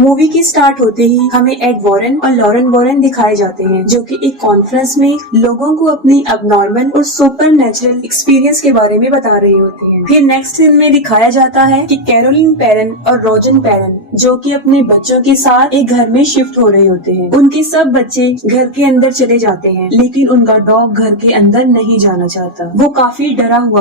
Movie की start होते ही हमें एड वॉरेन और लॉरेन वॉरेन दिखाए जाते हैं, जो कि एक कॉन्फ्रेंस में लोगों को अपनी अबनॉर्मल और सुपर नेचुरल एक्सपीरियंस के बारे में बता रहे होते हैं। फिर नेक्स्ट सीन में दिखाया जाता है कि कैरोलिन पेरेन और रोजन पेरेन, जो कि अपने बच्चों के साथ एक घर में शिफ्ट हो रहे होते हैं। उनके सब बच्चे घर के अंदर चले जाते हैं, लेकिन उनका डॉग घर के अंदर नहीं जाना चाहता। वो काफी डरा हुआ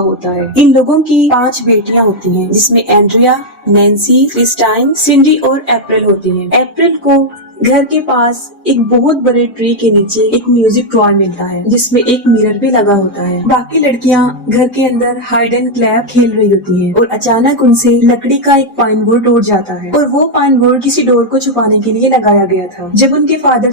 होता है। इन लोगों की 5 बेटियां होती हैं, जिसमें एंड्रिया, नैन्सी, क्रिस्टाइन, सिंडी और अप्रैल होती हैं। अप्रैल को घर के पास एक बहुत बड़े ट्री के नीचे एक म्यूजिक टॉय मिलता है, जिसमें एक मिरर भी लगा होता है। बाकी लड़कियां घर के अंदर हाइड एंड क्लैप खेल रही होती हैं और अचानक उनसे लकड़ी का एक पाइन बोर्ड टूट जाता है और वो पाइन बोर्ड किसी डोर को छुपाने के लिए लगाया गया था। जब उनके फादर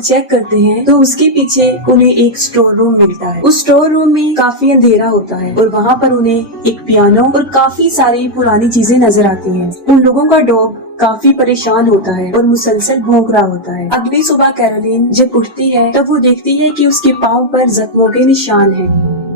चेक करते हैं तो उसके पीछे उन्हें एक स्टोर रूम मिलता है। उस स्टोर रूम में काफी अंधेरा होता है और वहाँ पर उन्हें एक पियानो और काफी सारी पुरानी चीजें नजर आती हैं। उन लोगों का डॉग काफी परेशान होता है और मुसलसल भौंक रहा होता है। अगली सुबह कैरोलिन जब उठती है तब वो देखती है कि उसके पाँव पर जख्मों के निशान हैं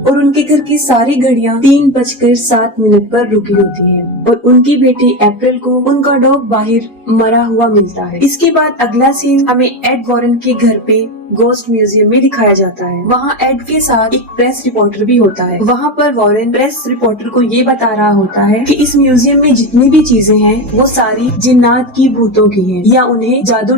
और उनके घर की सारी घड़ियां 3:07 पर रुकी होती हैं और उनकी बेटी अप्रैल को उनका डॉग बाहर मरा हुआ मिलता है। इसके बाद अगला सीन हमें एड वॉरेन के घर पे गोस्ट म्यूजियम में दिखाया जाता है। वहाँ एड के साथ एक प्रेस रिपोर्टर भी होता है। वहाँ पर वॉरेन प्रेस रिपोर्टर को ये बता रहा होता है कि इस म्यूजियम में जितनी भी चीजें हैं वो सारी जिन्नात की भूतों की हैं या उन्हें जादू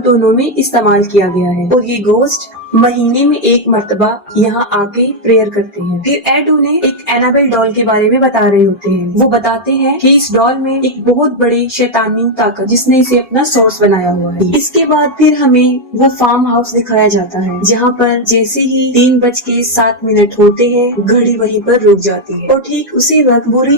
टोनों में इस्तेमाल किया गया है और ये गोस्ट महीने में एक मर्तबा यहाँ आके प्रेयर करते हैं। फिर एड उन्हें एक एनाबेल डॉल के बारे में बता रहे होते हैं। वो बताते हैं कि इस डॉल में एक बहुत बड़ी शैतानी ताकत जिसने इसे अपना सोर्स बनाया हुआ है। इसके बाद फिर हमें वो फार्म हाउस दिखाया जाता है, जहाँ पर जैसे ही 3:07 होते हैं घड़ी वहीं पर रुक जाती है और ठीक उसी वक्त बुरी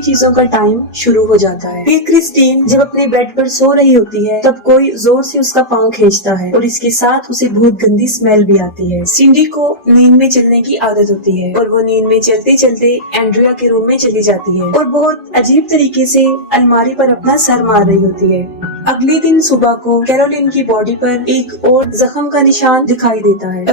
चीजों का टाइम शुरू हो जाता है। फिर क्रिस्टीन जब अपने बेड पर सो रही होती है तब कोई जोर से उसका पाँव खींचता है और इसके साथ उसे बहुत गंदी स्मेल भी आती है। सिंडी को नींद में चलने की आदत होती है और वो नींद में चलते चलते एंड्रिया के रूम में चली जाती है और बहुत अजीब तरीके से अलमारी पर अपना सर मार रही होती है। अगले दिन सुबह को कैरोलिन की बॉडी पर एक और जख्म का निशान दिखाई देता है।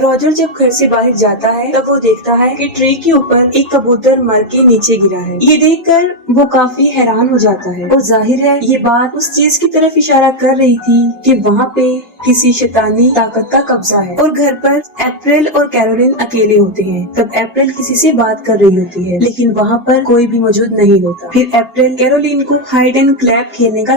रॉजर जब घर से बाहर जाता है तब वो देखता है कि ट्री के ऊपर एक कबूतर मर के नीचे गिरा है। ये देखकर वो काफी हैरान हो जाता है और जाहिर है ये बात उस चीज की तरफ इशारा कर रही थी कि वहाँ पे किसी शैतानी ताकत का कब्जा है। और घर पर अप्रैल और कैरोलिन अकेले होते हैं। तब अप्रैल किसी से बात कर रही होती है, लेकिन वहाँ पर कोई भी मौजूद नहीं होता। फिर अप्रैल कैरोलिन को हाइड एंड क्लैप खेलने का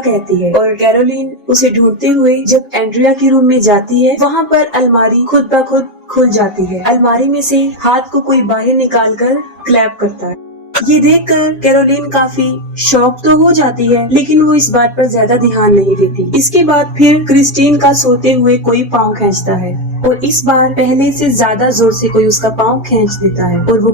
कहती है और कैरोलिन उसे ढूंढते हुए जब एंड्रिया के रूम में जाती है वहाँ पर अलमारी खुद ब खुद खुल जाती है। अलमारी में से हाथ को कोई बाहर निकाल कर क्लैप करता है। ये देखकर कैरोलिन काफी शॉक तो हो जाती है, लेकिन वो इस बात पर ज्यादा ध्यान नहीं देती। इसके बाद फिर क्रिस्टीन का सोते हुए कोई पाँव खींचता है और इस बार पहले से ज्यादा जोर से कोई उसका पाँव खींच देता है और वो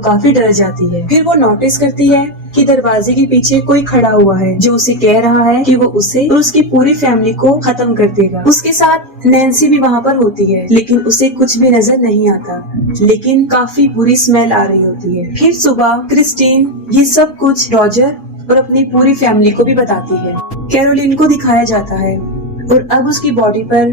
काफी डर जाती है। फिर वो नोटिस करती है कि दरवाजे के पीछे कोई खड़ा हुआ है जो उसे कह रहा है कि वो उसे और उसकी पूरी फैमिली को खत्म कर देगा। उसके साथ नैन्सी भी वहाँ पर होती है, लेकिन उसे कुछ भी नजर नहीं आता, लेकिन काफी बुरी स्मेल आ रही होती है। फिर सुबह क्रिस्टीन ये सब कुछ रॉजर और अपनी पूरी फैमिली को भी बताती है। कैरोलिन को दिखाया जाता है और अब उसकी बॉडी पर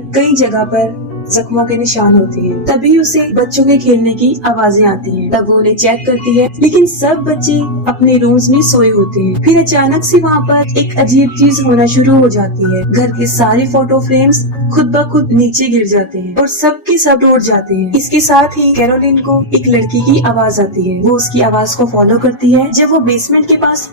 कई जगह पर जख्मों के निशान होते हैं। तभी उसे बच्चों के खेलने की आवाजें आती हैं। तब वो उन्हें चेक करती है, लेकिन सब बच्चे अपने रूम्स में सोए होते हैं। फिर अचानक से वहाँ पर एक अजीब चीज होना शुरू हो जाती है। घर के सारे फोटो फ्रेम्स खुद ब खुद नीचे गिर जाते हैं और सब के सब टूट जाते हैं। इसके साथ ही कैरोलिन को एक लड़की की आवाज आती है। वो उसकी आवाज को फॉलो करती है। जब वो बेसमेंट के पास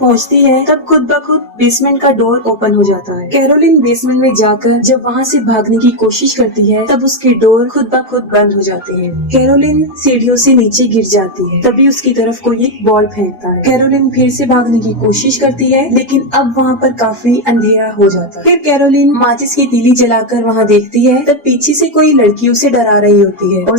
पहुँचती है तब खुद ब खुद बेसमेंट का डोर ओपन हो जाता है। कैरोलिन बेसमेंट में जाकर जब वहाँ से भागने की कोशिश करती है तब उसके डोर खुद ब खुद बंद हो जाते हैं। कैरोलिन सीढ़ियों से नीचे गिर जाती है। तभी उसकी तरफ कोई एक बॉल फेंकता है। कैरोलिन फिर से भागने की कोशिश करती है, लेकिन अब वहाँ पर काफी अंधेरा हो जाता है। फिर कैरोलिन माचिस की तीली जलाकर वहाँ देखती है, तब पीछे से कोई लड़की उसे डरा रही होती है और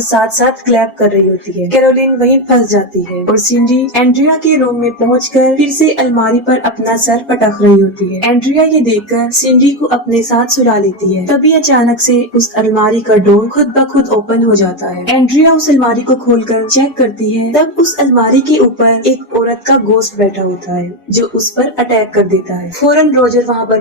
साथ साथ क्लैप कर रही होती है। कैरोलिन वहीं फंस जाती है और सिंडी एंड्रिया के रूम में पहुंचकर फिर से अलमारी पर अपना सर पटक रही होती है। एंड्रिया ये देखकर सिंडी को अपने साथ सुला लेती है। तभी अचानक से उस अलमारी का डोर खुद ब खुद ओपन हो जाता है। एंड्रिया उस अलमारी को खोलकर चेक करती है, तब उस अलमारी के ऊपर एक औरत का गोश्त बैठा होता है जो उस पर अटैक कर देता है। फौरन रोजर वहाँ पर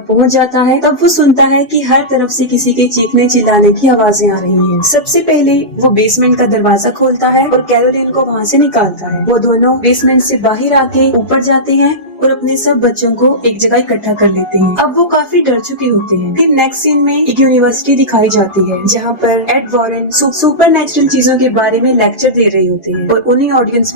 पहुँच जाता है। तब वो सुनता है कि हर तरफ से किसी के चीखने चिल्लाने की आवाजें आ रही हैं। सबसे पहले वो बेसमेंट का दरवाजा खोलता है और कैरोलिन को वहाँ से निकालता है। वो दोनों बेसमेंट से बाहर आके ऊपर जाते हैं और अपने सब बच्चों को एक जगह इकट्ठा कर लेते हैं। अब वो काफी डर चुके होते हैं। फिर नेक्स्ट सीन में एक यूनिवर्सिटी दिखाई जाती है जहाँ पर एड वॉरेन सुपर नेचुरल चीजों के बारे में लेक्चर दे रही होती है और उन्हीं ऑडियंस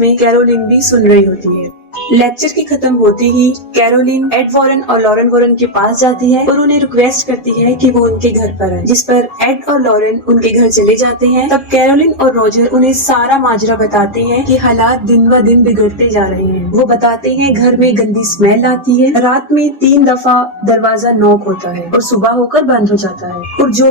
में कैरोलिन भी सुन रही होती है। लेक्चर के खत्म होते ही कैरोलिन एड वॉरेन और लॉरेन वॉरेन के पास जाती है और उन्हें रिक्वेस्ट करती है कि वो उनके घर पर आए, जिस पर एड और लॉरेन उनके घर चले जाते हैं। तब कैरोलिन और रॉजर उन्हें सारा माजरा बताते हैं कि हालात दिन ब दिन बिगड़ते जा रहे हैं। वो बताते हैं घर में गंदी स्मेल आती है, रात में 3 दफा दरवाजा नॉक होता है और सुबह होकर बंद हो जाता है, और जो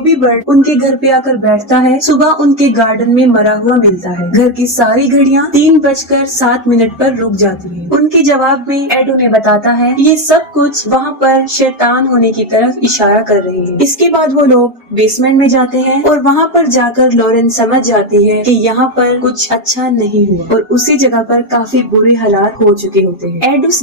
भी बर्ड उनके घर पे आकर बैठता है सुबह उनके गार्डन में मरा हुआ मिलता है। घर की सारी घड़ियाँ 3:07 पर रुक जाती है। उनके जवाब में एड उन्हें बताता है ये सब कुछ वहाँ पर शैतान होने की तरफ इशारा कर रहे हैं। इसके बाद वो लोग बेसमेंट में जाते हैं और वहाँ पर जाकर लॉरेन समझ जाती है कि यहाँ पर कुछ अच्छा नहीं हुआ और उसी जगह पर काफी बुरे हालात हो चुके होते हैं। एड उस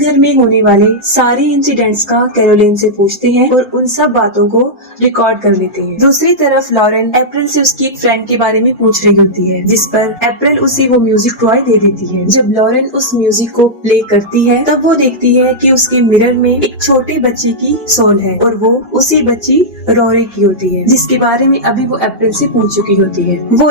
घर में होने वाले सारे इंसिडेंट्स का कैरोलिन से पूछते हैं और उन सब बातों को रिकॉर्ड कर लेते हैं। दूसरी तरफ लॉरेन अप्रैल से उसकी एक फ्रेंड के बारे में पूछ रही होती है, जिस पर अप्रैल उसे वो म्यूजिक टॉय दे देती है। जब लॉरेन उस म्यूजिक को प्ले करती है तब वो देखती है कि उसके मिरर में एक छोटे बच्चे की सोल है और वो उसी बच्ची रोरी की होती है, जिसके बारे में अभी वो अप्रैल से पूछ चुकी होती है। वो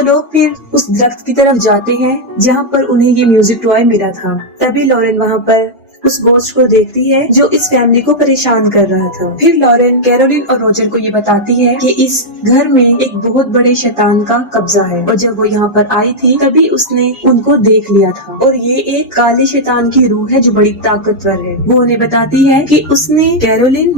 लोग फिर उस दरख्त की तरफ जाते हैं जहाँ पर उन्हें ये म्यूजिक टॉय मिला था। तभी लॉरेन वहाँ पर उस गोस्ट को देखती है जो इस फैमिली को परेशान कर रहा था। फिर लॉरेन कैरोलिन और रॉजर को ये बताती है कि इस घर में एक बहुत बड़े शैतान का कब्जा है और जब वो यहाँ पर आई थी तभी उसने उनको देख लिया था और ये एक काले शैतान की रूह है जो बड़ी ताकतवर है। वो उन्हें बताती है कि उसने कैरोलिन,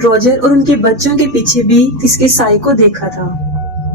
रॉजर और उनके बच्चों के पीछे भी इसके साई को देखा था।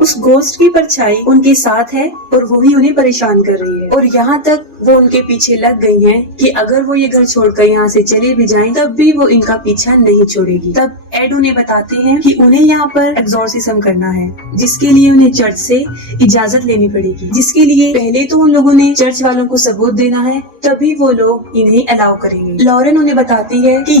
उस गोस्ट की परछाई उनके साथ है और वो ही उन्हें परेशान कर रही है और यहाँ तक वो उनके पीछे लग गई हैं कि अगर वो ये घर छोड़कर यहाँ से चले भी जाएं तब भी वो इनका पीछा नहीं छोड़ेगी। तब एड उन्हें बताते हैं कि उन्हें यहाँ पर एक्सॉर्सिज्म करना है, जिसके लिए उन्हें चर्च से इजाजत लेनी पड़ेगी, जिसके लिए पहले तो उन लोगों ने चर्च वालों को सबूत देना है, तभी वो लोग इन्हें अलाउ करेंगे। लॉरेन उन्हें बताती है कि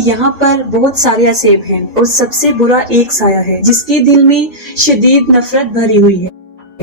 यहाँ पर बहुत सारे असेब हैं और सबसे बुरा एक साया है जिसके दिल में शदीद नफरत भरी हुई है।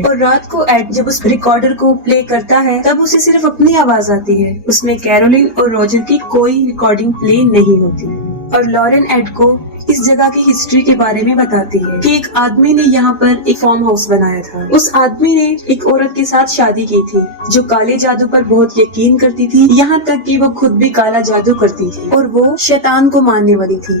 और रात को एड जब उस रिकॉर्डर को प्ले करता है तब उसे सिर्फ अपनी आवाज आती है, उसमें कैरोलिन और रॉजर की कोई रिकॉर्डिंग प्ले नहीं होती। और लॉरेन एड को इस जगह की हिस्ट्री के बारे में बताती है कि एक आदमी ने यहाँ पर एक फार्म हाउस बनाया था। उस आदमी ने एक औरत के साथ शादी की थी जो काले जादू पर बहुत यकीन करती थी, यहाँ तक कि वो खुद भी काला जादू करती थी और वो शैतान को मानने वाली थी।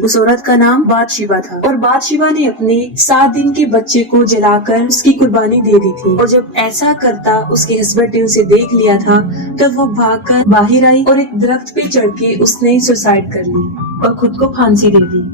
उस औरत का नाम बादशिबा था और बादशिबा ने अपने 7 दिन के बच्चे को जलाकर उसकी कुर्बानी दे दी थी और जब ऐसा करता उसके हस्बैंड ने उसे देख लिया था तब वो भागकर बाहर आई और एक दरख्त पे चढ़ के उसने सुसाइड कर ली और खुद को फांसी दे दी।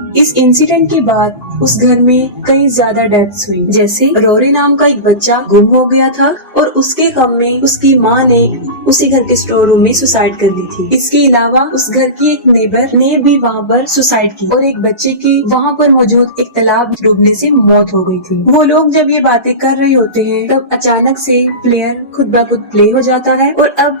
इस इंसिडेंट के बाद उस घर में कई ज्यादा डेथ्स हुई, जैसे रोरी नाम का एक बच्चा गुम हो गया था और उसके गम में उसकी माँ ने उसी घर के स्टोर रूम में सुसाइड कर ली थी। इसके अलावा उस घर की एक नेबर ने भी वहाँ पर सुसाइड की और एक बच्चे की वहाँ पर मौजूद एक तालाब डूबने से मौत हो गई थी। वो लोग जब ये बातें कर रहे होते हैं तब अचानक से प्लेयर खुद ब खुद प्ले हो जाता है और अब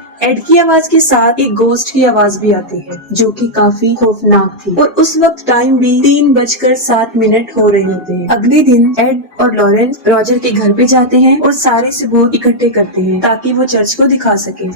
एड की आवाज के साथ एक गोस्ट की आवाज भी आती है जो कि काफी खौफनाक थी और उस वक्त टाइम भी 3:07 हो रहे होते हैं। अगले दिन एड और लॉरेन रॉजर के घर पे जाते हैं और सारे सबूत इकट्ठे करते हैं ताकि वो चर्च को दिखा सके।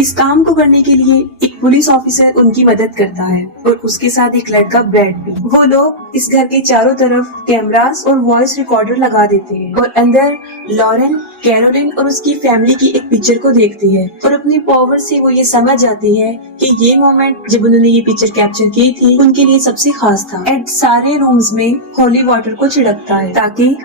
इस काम को करने के लिए एक पुलिस ऑफिसर उनकी मदद करता है और उसके साथ एक लड़का ब्रैड भी। वो लोग इस घर के चारों तरफ कैमरास और वॉइस रिकॉर्डर लगा देते हैं और अंदर लॉरेन, कैरोलिन और उसकी फैमिली की एक पिक्चर को देखती है और अपनी पावर से वो ये समझ जाती है कि ये मोमेंट जब उन्होंने ये पिक्चर कैप्चर की थी उनके लिए सबसे खास था। एड सारे रूम्स में होली वाटर को छिड़कता है ताकि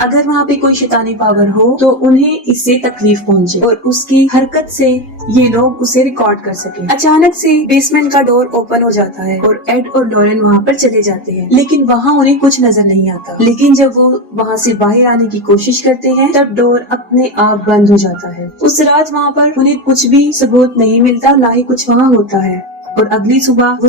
अगर वहाँ पे कोई शैतानी पावर हो तो उन्हें इससे तकलीफ पहुँचे और उसकी हरकत से ये लोग उसे रिकॉर्ड कर सके। अचानक से बेसमेंट का डोर ओपन हो जाता है और एड और लॉरेन वहाँ पर चले जाते हैं, लेकिन वहाँ उन्हें कुछ नजर नहीं आता। लेकिन जब वो वहाँ से बाहर आने की कोशिश करते हैं तब डोर अपने आप बंद हो जाता है। उस रात वहाँ पर उन्हें कुछ भी सबूत नहीं मिलता, ना ही कुछ वहाँ होता है और अगली सुबह वो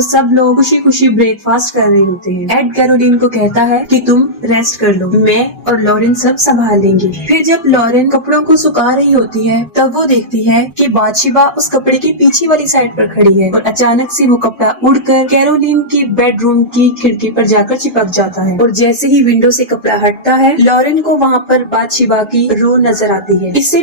सब लोग खुशी खुशी ब्रेकफास्ट कर रहे होते हैं। एड कैरोलिन को कहता है कि तुम रेस्ट कर लो, मैं और लॉरेन सब संभाल लेंगे। फिर जब लॉरेन कपड़ों को सुखा रही होती है तब वो देखती है कि बादशिबा उस कपड़े की पीछे वाली साइड पर खड़ी है और अचानक से वो कपड़ा उड़कर कैरोलिन की बेडरूम की खिड़की पर जाकर चिपक जाता है और जैसे ही विंडो से कपड़ा हटता है लॉरेन को वहाँ पर बादशिबा की रूह नजर आती है। इससे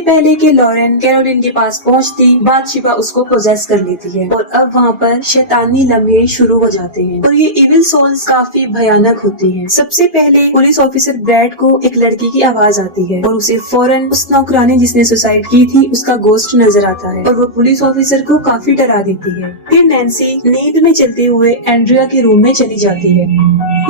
पहले कि लॉरेन कैरोलिन के पास पहुँचती बादशिबा उसको पोजेस कर लेती है और अब वहाँ पर पर शैतानी लम्हे शुरू हो जाते हैं और ये इविल सोल्स काफी भयानक होती हैं। सबसे पहले पुलिस ऑफिसर ब्रैड को एक लड़की की आवाज आती है और उसे फौरन उस नौकरानी जिसने सुसाइड की थी उसका गोश्त नजर आता है और वो पुलिस ऑफिसर को काफी डरा देती है। फिर नैन्सी नींद में चलते हुए एंड्रिया के रूम में चली जाती है।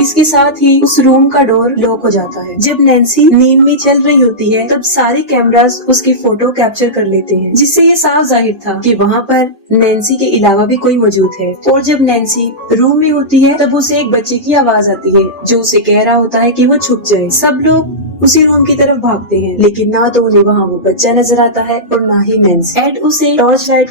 इसके साथ ही उस रूम का डोर लॉक हो जाता है। जब नैन्सी नींद में चल रही होती है तब सारे कैमरास उसकी फोटो कैप्चर कर लेते हैं, जिससे ये साफ जाहिर था कि वहाँ पर नैन्सी के अलावा भी कोई मौजूद है। और जब नैन्सी रूम में होती है तब उसे एक बच्चे की आवाज आती है जो उसे कह रहा होता है कि वो छुप जाए। सब लोग उसी रूम की तरफ भागते हैं, लेकिन ना तो उन्हें वहाँ वो बच्चा नजर आता है और ना ही नैन्सी। एड उसे टॉर्च लाइट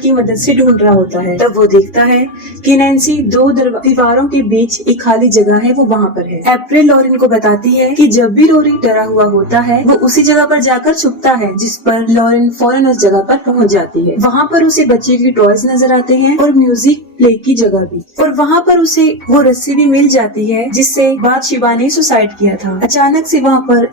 की मदद से ढूंढ रहा होता है। तब वो देखता है कि नैन्सी दो दीवारों के बीच एक खाली जगह है, वो वहाँ पर है। अप्रैल लॉरेन को बताती है कि जब भी रोरी डरा हुआ होता है वो उसी जगह पर जाकर छुपता है, जिस पर लॉरेन फौरन उस जगह पर पहुँच जाती है। वहाँ पर उसे बच्चे की टॉयज नजर आते हैं और म्यूजिक प्ले की जगह भी, और वहाँ पर उसे वो रस्सी भी मिल जाती है जिससे बादशिबा ने सुसाइड किया था। अचानक से वहाँ पर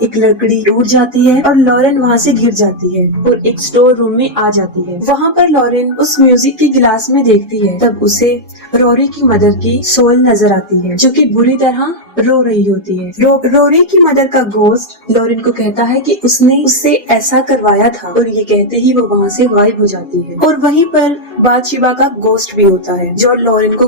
एक लकड़ी टूट जाती है और लॉरेन वहाँ से गिर जाती है और एक स्टोर रूम में आ जाती है। वहाँ पर लॉरेन उस म्यूजिक की गिलास में देखती है, तब उसे रोरी की मदर की सोल नजर आती है जो कि बुरी तरह रो रही होती है। रोरी की मदर का गोश्त लॉरेन को कहता है कि उसने उससे ऐसा करवाया था और ये कहते ही वो वहाँ से गायब हो जाती है। और वहीं पर बादशिबा का गोश्त भी होता है जो लॉरेन को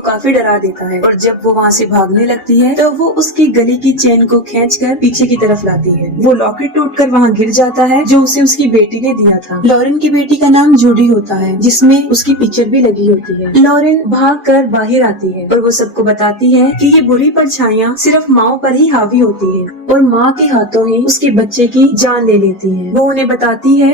काफी डरा देता है, और जब वो वहाँ से भागने लगती है तो वो उसकी गले की चेन को खींचकर पीछे की तरफ लाती है। वो लॉकेट टूटकर वहाँ गिर जाता है जो उसे उसकी बेटी ने दिया था। लॉरेन की बेटी का नाम जूडी होता है जिसमें उसकी पिक्चर भी लगी होती है। लॉरेन भागकर बाहर आती है और वो सबको बताती है कि ये बुरी परछाइयाँ सिर्फ माँ पर ही हावी होती है और माँ के हाथों ही उसके बच्चे की जान ले लेती है। वो उन्हें बताती है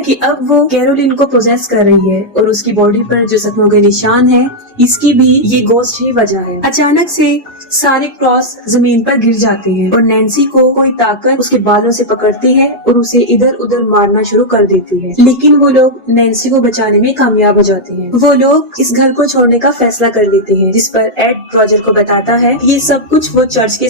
कि अब वो कैरोलिन को प्रोसेस कर रही है और उसकी बॉडी पर जो जख्मों के निशान है इसकी भी ये गोश्त ही वजह है। अचानक से सारे क्रॉस जमीन पर गिर जाते हैं और नैन्सी को कोई ताकत उसके बालों से पकड़ती है और उसे इधर उधर मारना शुरू कर देती है, लेकिन वो लोग नैन्सी को बचाने में कामयाब हो जाते हैं। वो लोग इस घर को छोड़ने का फैसला कर लेते हैं, जिस पर एड रॉजर को बताता है ये सब कुछ वो चर्च के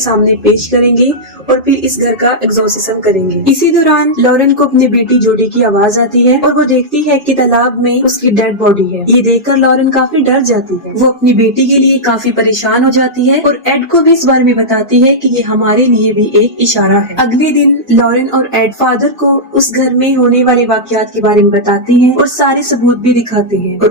सामने पेश करेंगे और फिर इस घर का एक्सोर्सिज्म करेंगे। इसी दौरान लॉरेन को अपनी बेटी जोडी की आवाज आती है और वो देखती है कि तालाब में उसकी डेड बॉडी है। ये देखकर लॉरेन काफी डर जाती है। वो अपनी बेटी के लिए काफी परेशान हो जाती है और एड को भी इस बारे में बताती है कि ये हमारे लिए भी एक इशारा है। अगले दिन लॉरेन और एड फादर को उस घर में होने वाले वाकयात के बारे में बताते हैं और सारे सबूत भी दिखाते हैं, और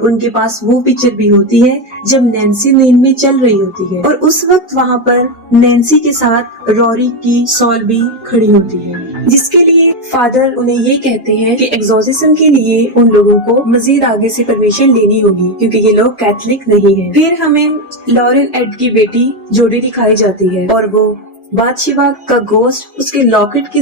उनके पास वो पिक्चर भी होती है जब नैन्सी नींद में चल रही होती है और उस वक्त वहाँ पर नैन्सी के साथ रोरी की सोल भी खड़ी होती है, जिसके लिए फादर उन्हें ये कहते हैं कि एक्सोर्सिज्म के लिए उन लोगों को मजीद आगे से परमिशन लेनी होगी क्योंकि ये लोग कैथोलिक नहीं है। फिर हमें लॉरेन एड की बेटी जोडी दिखाई जाती है और वो बादशिबा का गोश्त उसके लॉकेट के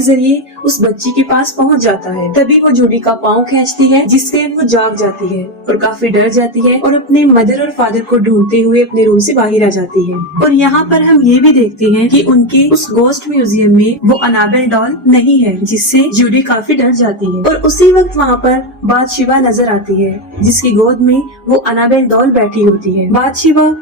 जरिए उस बच्ची के पास पहुंच जाता है। तभी वो जोडी का पाँव खींचती है जिससे वो जाग जाती है और काफी डर जाती है और अपने मदर और फादर को ढूंढते हुए अपने रूम से बाहर आ जाती है। और यहाँ पर हम ये भी देखते हैं कि उनके उस गोश्त म्यूजियम में वो अनाबेल डॉल नहीं है, जिससे जोडी काफी डर जाती है। और उसी वक्त वहाँ पर बादशिबा नजर आती है जिसकी गोद में वो अनाबेल डॉल बैठी होती है। बादशिबा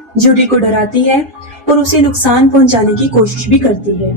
जोडी को डराती है और उसे नुकसान पहुंचाने की कोशिश भी करती है,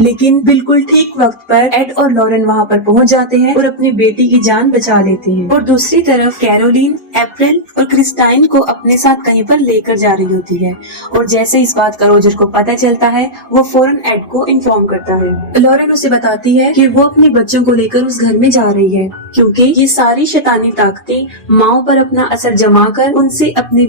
लेकिन बिल्कुल ठीक वक्त पर एड और लॉरेन वहां पर पहुंच जाते हैं और अपनी बेटी की जान बचा लेते हैं। और दूसरी तरफ कैरोलिन, अप्रैल और क्रिस्टाइन को अपने साथ कहीं पर लेकर जा रही होती है और जैसे इस बात का रोजर को पता चलता है वो फौरन एड को इन्फॉर्म करता है। लॉरेन उसे बताती है कि वो अपने बच्चों को लेकर उस घर में जा रही है क्योंकि ये सारी शैतानी ताकतें माओ पर अपना असर जमा कर उनसे अपने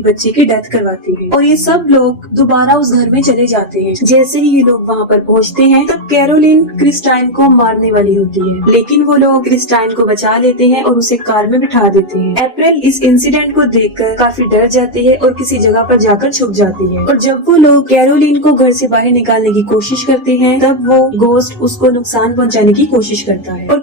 बच्चे की डेथ करवाती है। और ये सब लोग दोबारा उस घर में चले जाते हैं। जैसे ही ये लोग वहाँ पर पहुँचते हैं तब कैरोलिन क्रिस्टाइन को मारने वाली होती है, लेकिन वो लोग क्रिस्टाइन को बचा लेते हैं और उसे कार में बिठा देते हैं। अप्रैल इस इंसिडेंट को देखकर काफी डर जाती है और किसी जगह पर जाकर छुप जाती है। और जब वो लोग कैरोलिन को घर से बाहर निकालने की कोशिश करते हैं तब वो गोस्ट उसको नुकसान पहुँचाने की कोशिश करता है और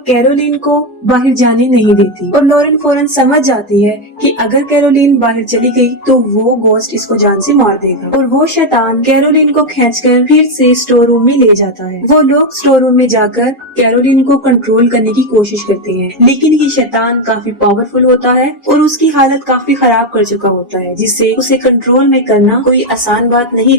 कैरोलिन को बाहर जाने नहीं देती। और लॉरेन फौरन समझ जाती है कि अगर कैरोलिन बाहर चली गई तो वो गोस्ट इसको जान से मार देगा और वो शैतान कैरोलिन को खींचकर फिर से स्टोर रूम में ले जाता है। वो लोग स्टोर रूम में जाकर कैरोलिन को कंट्रोल करने की कोशिश करते हैं, लेकिन ये शैतान काफी पावरफुल होता है और उसकी हालत काफी खराब कर चुका होता है, जिससे उसे कंट्रोल में करना कोई आसान बात नहीं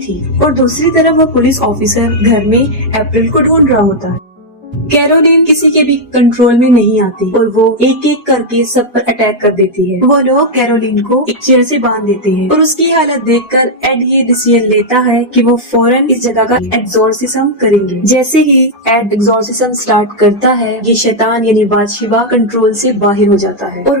थी। और दूसरी तरफ वो पुलिस ऑफिसर घर में अप्रैल को ढूंढ रहा होता है। कैरोलिन किसी के भी कंट्रोल में नहीं आती और वो एक एक करके सब पर अटैक कर देती है। वो लोग कैरोलिन को एक चेयर से बांध देते हैं और उसकी हालत देखकर एड ये डिसीजन लेता है कि वो फौरन इस जगह का एग्जॉर्सिज्म करेंगे। जैसे ही एड एग्जॉर्सिज्म स्टार्ट करता है, ये शैतान यानी बादशिबा कंट्रोल से बाहर हो जाता है और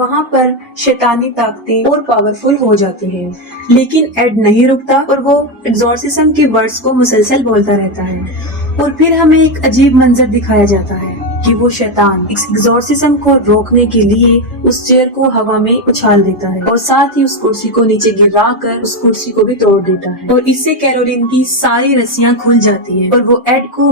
वहाँ पर शैतानी ताकतें और पावरफुल हो जाती हैं। लेकिन एड नहीं रुकता और वो एग्जॉर्सिज्म के वर्ड्स को मुसलसल बोलता रहता है और फिर हमें एक अजीब मंजर दिखाया जाता है कि वो शैतान इस एग्जॉर्सिज्म को रोकने के लिए उस चेयर को हवा में उछाल देता है और साथ ही उस कुर्सी को नीचे गिरा कर उस कुर्सी को भी तोड़ देता है और इससे कैरोलिन की सारी रस्सियां खुल जाती है और वो एड को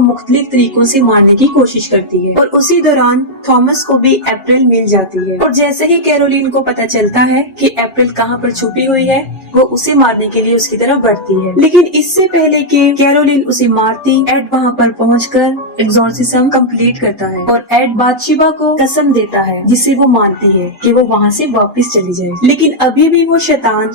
मुख्तलिफ तरीकों से मारने की कोशिश करती है। और उसी दौरान थॉमस को भी अप्रैल मिल जाती है और जैसे ही कैरोलिन को पता चलता है कि अप्रैल कहाँ पर छुपी हुई है, वो उसे मारने के लिए उसकी तरफ बढ़ती है। लेकिन इससे पहले कि कैरोलिन उसे मारती, एड वहाँ पर पहुंचकर एग्जॉर्सिज्म कंप्लीट करता है और एड बादशिबा को कसम देता है जिससे वो मानती है कि वो वहाँ से वापस चली जाए। लेकिन अभी भी वो शैतान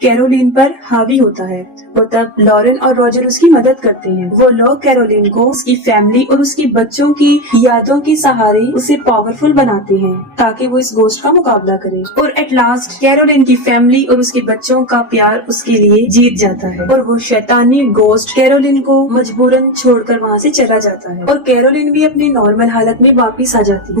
कैरोलिन पर हावी होता है और तब लॉरेन और रॉजर उसकी मदद करते हैं। वो लोग कैरोलिन को उसकी फैमिली और उसकी बच्चों की यादों के सहारे उसे पावरफुल बनाते हैं ताकि वो इस घोस्ट का मुकाबला करे। और एट लास्ट कैरोलिन की फैमिली और उसके बच्चों का प्यार उसके लिए जीत जाता है और वो शैतानी घोस्ट कैरोलिन को मजबूरन छोड़कर वहाँ से चला जाता है और कैरोलिन भी अपनी नॉर्मल हालत में वापस आ जाती है।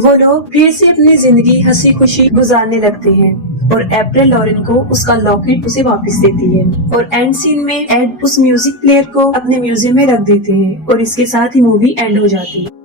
वो लोग फिर से अपनी जिंदगी हंसी खुशी गुजारने लगते हैं और अप्रैल लॉरेन को उसका लॉकेट उसे वापस देती है और एंड सीन में एड उस म्यूजिक प्लेयर को अपने म्यूजियम में रख देते हैं और इसके साथ ही मूवी एंड हो जाती है।